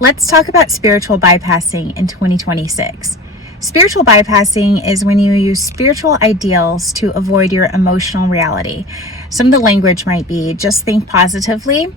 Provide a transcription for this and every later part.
Let's talk about spiritual bypassing in 2026. Spiritual bypassing is when you use spiritual ideals to avoid your emotional reality. Some of the language might be just think positively,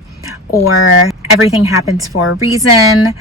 or everything happens for a reason.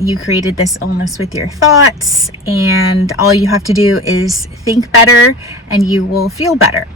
You created this illness with your thoughts, and all you have to do is think better and you will feel better.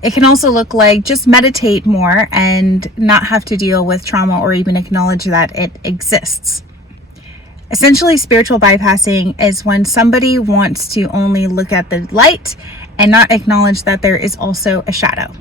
It can also look like just meditate more and not have to deal with trauma or even acknowledge that it exists. Essentially, spiritual bypassing is when somebody wants to only look at the light and not acknowledge that there is also a shadow.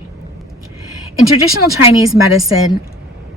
In traditional Chinese medicine,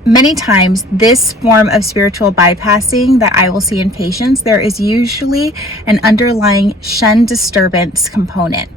many times this form of spiritual bypassing that I will see in patients, there is usually an underlying Shen disturbance component.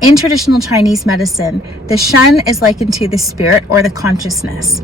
In traditional Chinese medicine, the Shen is likened to the spirit or the consciousness,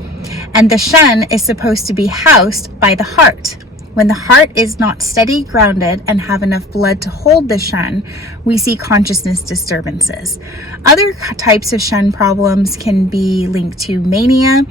and the Shen is supposed to be housed by the heart. When the heart is not steady, grounded, and have enough blood to hold the Shen, we see consciousness disturbances. Other types of Shen problems can be linked to mania,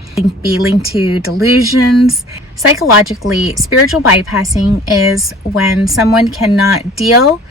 be linked to delusions. Psychologically, spiritual bypassing is when someone cannot deal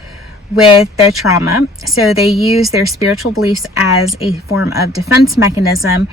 with their trauma, so they use their spiritual beliefs as a form of defense mechanism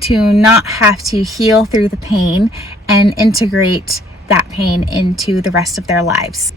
to not have to heal through the pain and integrate that pain into the rest of their lives.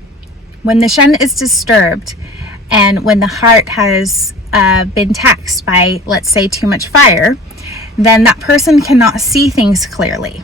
When the Shen is disturbed and when the heart has been taxed by, let's say, too much fire, then that person cannot see things clearly.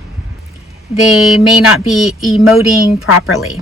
They may not be emoting properly.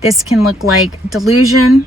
This can look like delusion,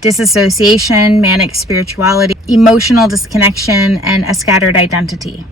disassociation, manic spirituality, emotional disconnection, and a scattered identity.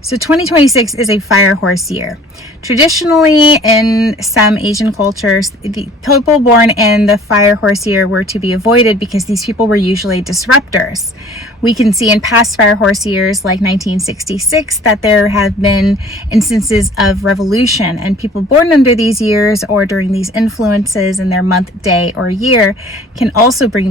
So 2026 is a fire horse year. Traditionally, in some Asian cultures, the people born in the fire horse year were to be avoided because these people were usually disruptors. We can see in past fire horse years like 1966 that there have been instances of revolution, and people born under these years or during these influences in their month, day, or year can also bring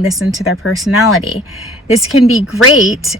this into their personality. This can be great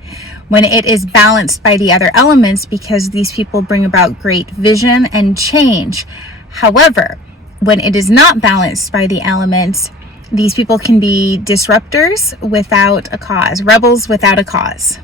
when it is balanced by the other elements because these people bring about great vision and change. However, when it is not balanced by the elements, these people can be disruptors without a cause, rebels without a cause.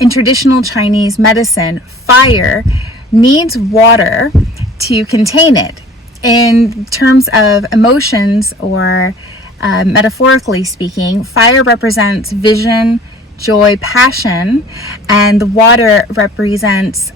In traditional Chinese medicine, fire needs water to contain it. In terms of emotions, or metaphorically speaking, fire represents vision, joy, passion, and the water represents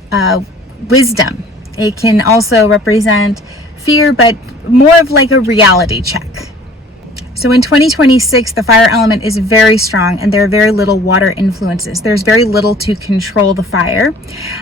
wisdom. It can also represent fear, but more of like a reality check. So in 2026, the fire element is very strong and there are very little water influences. There's very little to control the fire.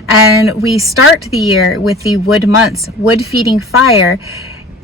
And we start the year with the wood months. Wood feeding fire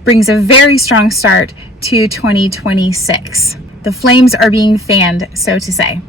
brings a very strong start to 2026. The flames are being fanned, so to say.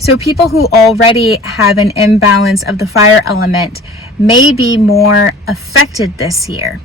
So people who already have an imbalance of the fire element may be more affected this year.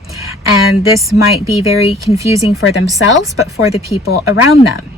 And this might be very confusing for themselves, but for the people around them.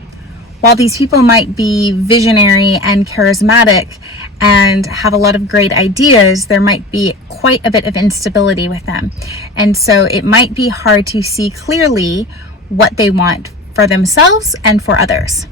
While these people might be visionary and charismatic and have a lot of great ideas, there might be quite a bit of instability with them. And so it might be hard to see clearly what they want for themselves and for others.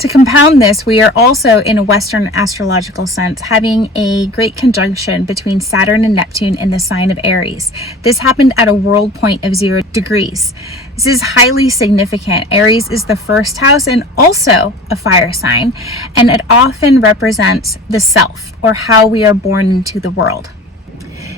To compound this, we are also, in a Western astrological sense, having a great conjunction between Saturn and Neptune in the sign of Aries. This happened at a world point of 0 degrees. This is highly significant. Aries is the first house and also a fire sign, and it often represents the self, or how we are born into the world.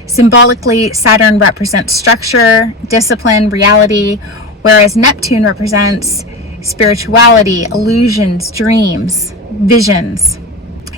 Symbolically, Saturn represents structure, discipline, reality, whereas Neptune represents spirituality, illusions, dreams, visions.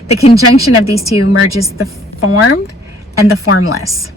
The conjunction of these two merges the formed and the formless.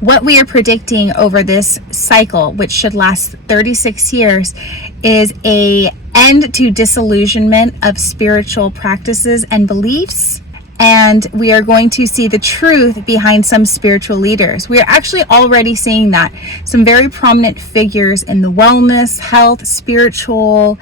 What we are predicting over this cycle, which should last 36 years, is an end to disillusionment of spiritual practices and beliefs. And we are going to see the truth behind some spiritual leaders. We are actually already seeing that. Some very prominent figures in the wellness, health, spiritual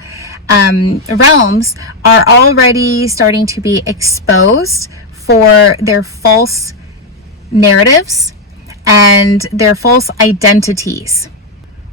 realms are already starting to be exposed for their false narratives and their false identities.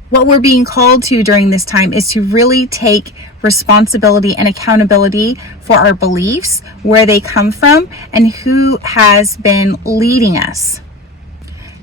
What we're being called to during this time is to really take responsibility and accountability for our beliefs, where they come from, and who has been leading us.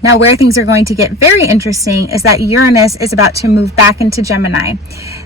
Now, where things are going to get very interesting is that Uranus is about to move back into Gemini.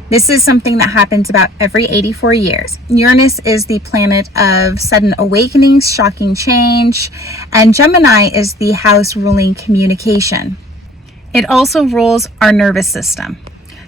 This is something that happens about every 84 years. Uranus is the planet of sudden awakenings, shocking change, and Gemini is the house ruling communication. It also rules our nervous system.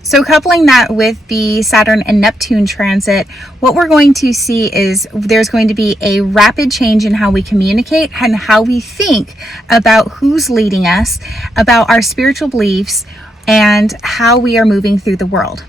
So coupling that with the Saturn and Neptune transit, what we're going to see is there's going to be a rapid change in how we communicate and how we think about who's leading us, about our spiritual beliefs, and how we are moving through the world.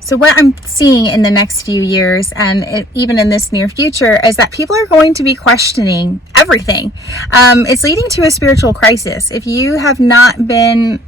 So what I'm seeing in the next few years, and even in this near future, is that people are going to be questioning everything. It's leading to a spiritual crisis. If you have not been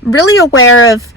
really aware of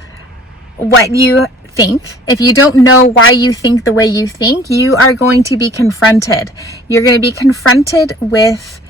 what you think, if you don't know why you think the way you think, you are going to be confronted. You're going to be confronted with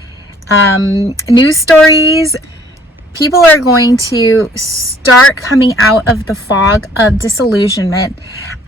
news stories. People are going to start coming out of the fog of disillusionment,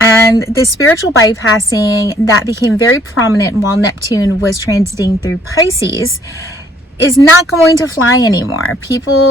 and the spiritual bypassing that became very prominent while Neptune was transiting through Pisces is not going to fly anymore.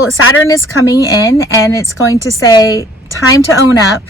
Saturn is coming in, and it's going to say, time to own up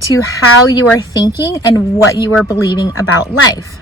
to how you are thinking and what you are believing about life.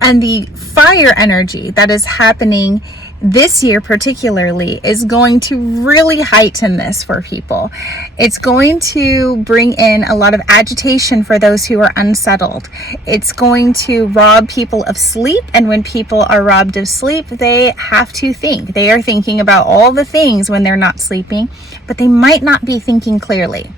And the fire energy that is happening this year particularly is going to really heighten this for people. It's going to bring in a lot of agitation for those who are unsettled. It's going to rob people of sleep, and when people are robbed of sleep, they have to think. They are thinking about all the things when they're not sleeping, but they might not be thinking clearly.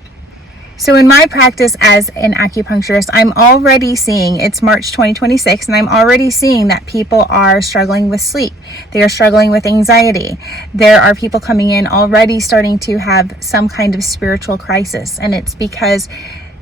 So in my practice as an acupuncturist, I'm already seeing, it's March 2026, and I'm already seeing that people are struggling with sleep. They are struggling with anxiety. There are people coming in already starting to have some kind of spiritual crisis, and it's because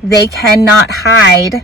they cannot hide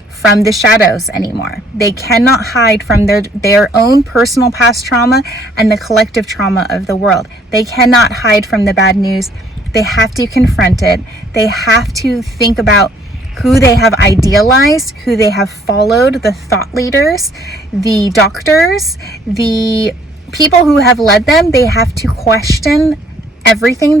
from the shadows anymore. They cannot hide from their own personal past trauma and the collective trauma of the world. They cannot hide from the bad news. They have to confront it. They have to think about who they have idealized, who they have followed, the thought leaders, the doctors, the people who have led them. They have to question everything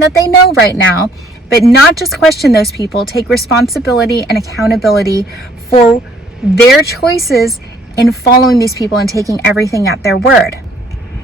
that they know right now, but not just question those people. Take responsibility and accountability for their choices in following these people and taking everything at their word.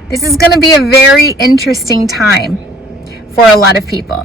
This is going to be a very interesting time for a lot of people.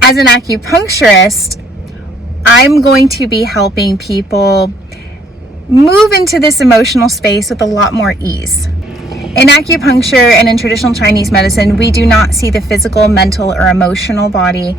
As an acupuncturist, I'm going to be helping people move into this emotional space with a lot more ease. In acupuncture and in traditional Chinese medicine, we do not see the physical, mental, or emotional body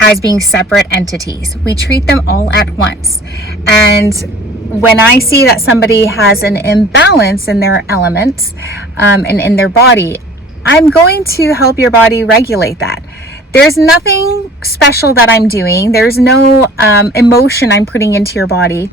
as being separate entities. We treat them all at once. And when I see that somebody has an imbalance in their elements and in their body, I'm going to help your body regulate that. There's nothing special that I'm doing. There's no emotion I'm putting into your body.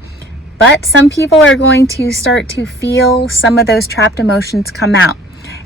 But some people are going to start to feel some of those trapped emotions come out.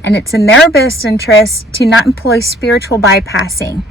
And it's in their best interest to not employ spiritual bypassing.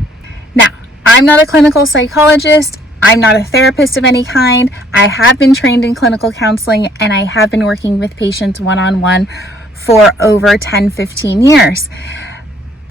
Now, I'm not a clinical psychologist. I'm not a therapist of any kind. I have been trained in clinical counseling, and I have been working with patients one-on-one for over 10-15 years.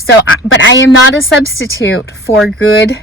But I am not a substitute for good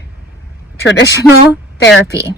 traditional therapy.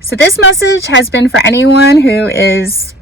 So this message has been for anyone who is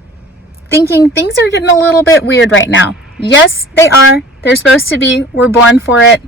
thinking things are getting a little bit weird right now. Yes, they are. They're supposed to be. We're born for it.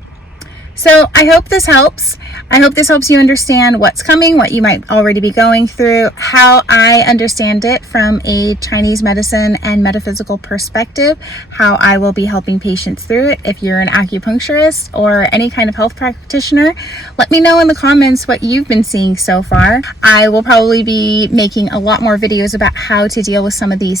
So I hope this helps. I hope this helps you understand what's coming, what you might already be going through, how I understand it from a Chinese medicine and metaphysical perspective, how I will be helping patients through it. If you're an acupuncturist or any kind of health practitioner, let me know in the comments what you've been seeing so far. I will probably be making a lot more videos about how to deal with some of these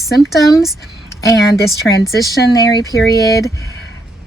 symptoms and this transitionary period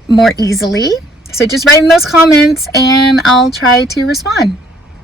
more easily. So just write in those comments and I'll try to respond.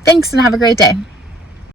Thanks and have a great day.